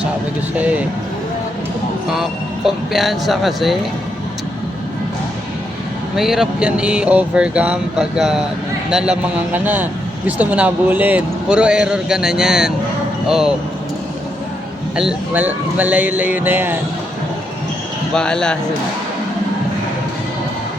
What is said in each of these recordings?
Sabi ko sa'yo kumpiyansa kasi mahirap yan i-overcome pag nalamangan ka na, gusto mo na bulid, puro error ka na yan. Malayo-layo na yan, bahala.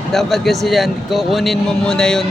Dapat kasi yan kukunin mo muna yung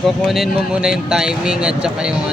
kukunin mo muna yung timing at saka yung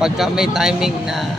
pagka may timing na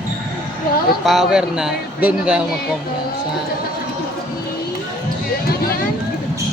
may power na, doon ka magkumpiyansa.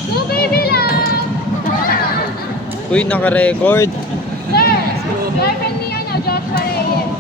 Go baby love! Uy, naka-record. Sir, girlfriend ni Joshua Reyes.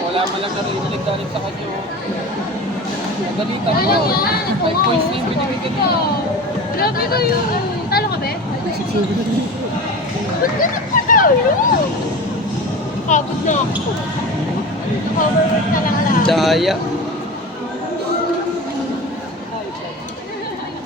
Wala man lang narinig galing sa kanya. Nadalita ko. Wala yan, ako 5 points na yung binibigyan niya. Grabe kayo. Talo ka ba? Ba't ka nagpatalo? Kapag na ako. Overwork na lang lang. Daya.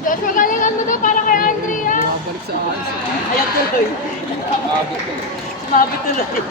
Joshua, galingan mo daw para kay Andrea. Bumabalik sa akin. Ayaw tuloy. Sumabit ko. Sumabit tuloy.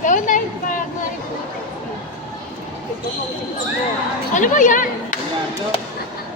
Gawin na yun para kay ano ba yan?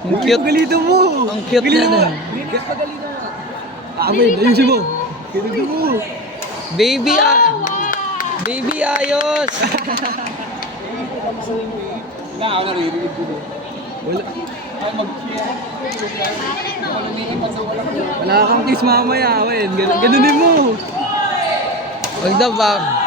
Ang cute. Galito mo. Ang cute na na. Bigas pa galito mo. Amin, ayusin mo. Galito mo. Baby, Oh, wow! baby, ayos. Wala ako naririnig ko doon. Wala. Ay, mag-cheer. Wala kang kiss mamaya, Wen. Ganunin mo. Huwag daw ba?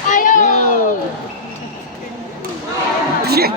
Ayaw! Shit!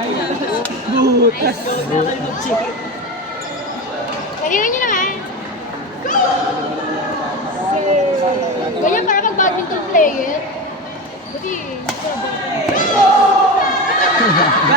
Butas. Galingan nyo naman. Ganyan para mag-badminton player. Buti.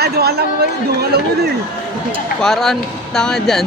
Doon ka lang mo. Doon ka lang mo eh. Parang tanga dyan.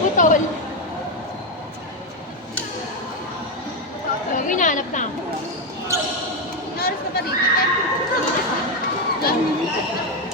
Putol. Hinahanap na ako. Naras ka pa dito,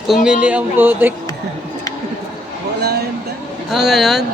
Tumili ang putik. Wala yan. Ganon?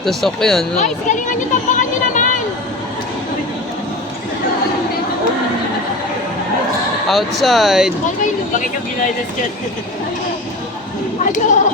Tusok yun. Guys, galingan nyo, tampakan nyo naman! Outside. Ano ba yung Bakit yung ginayos dyan? Ayaw!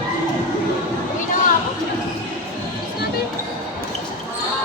Uwi na nga ako. Sabi,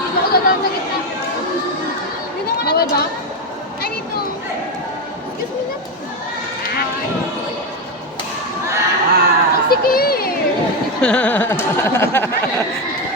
dito ako dadaan sa gitna. Dito ako na. Bawal ba? Ay, dito. Excuse me lang. Ang sikir!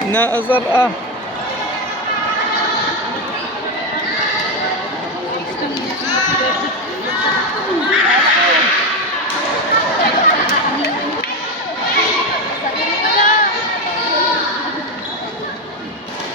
Naasar ah.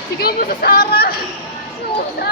Sigaw mo sa Sarah! Susa!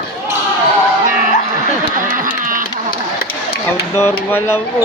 Abnormal lang po.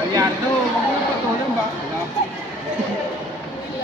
Gallardo, magpapatulang ba? Wala.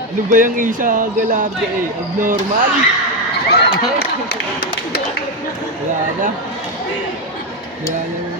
Ano ba yung isa Gallardo eh? Abnormal? Wala na. Wala na yung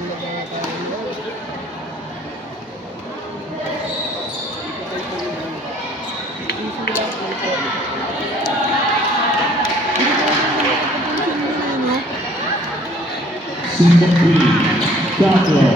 Single 3, Joshua.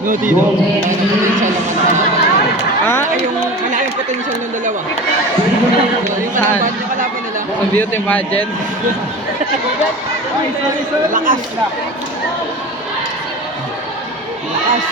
No, Tito. Ah, yung malaking potential ng dalawa. Saan? Yung kalaban nila. Sa beauty pageant. Lakas na. Lakas.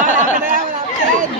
Wala na yan, wala na yan.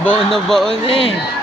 Baon na baon eh.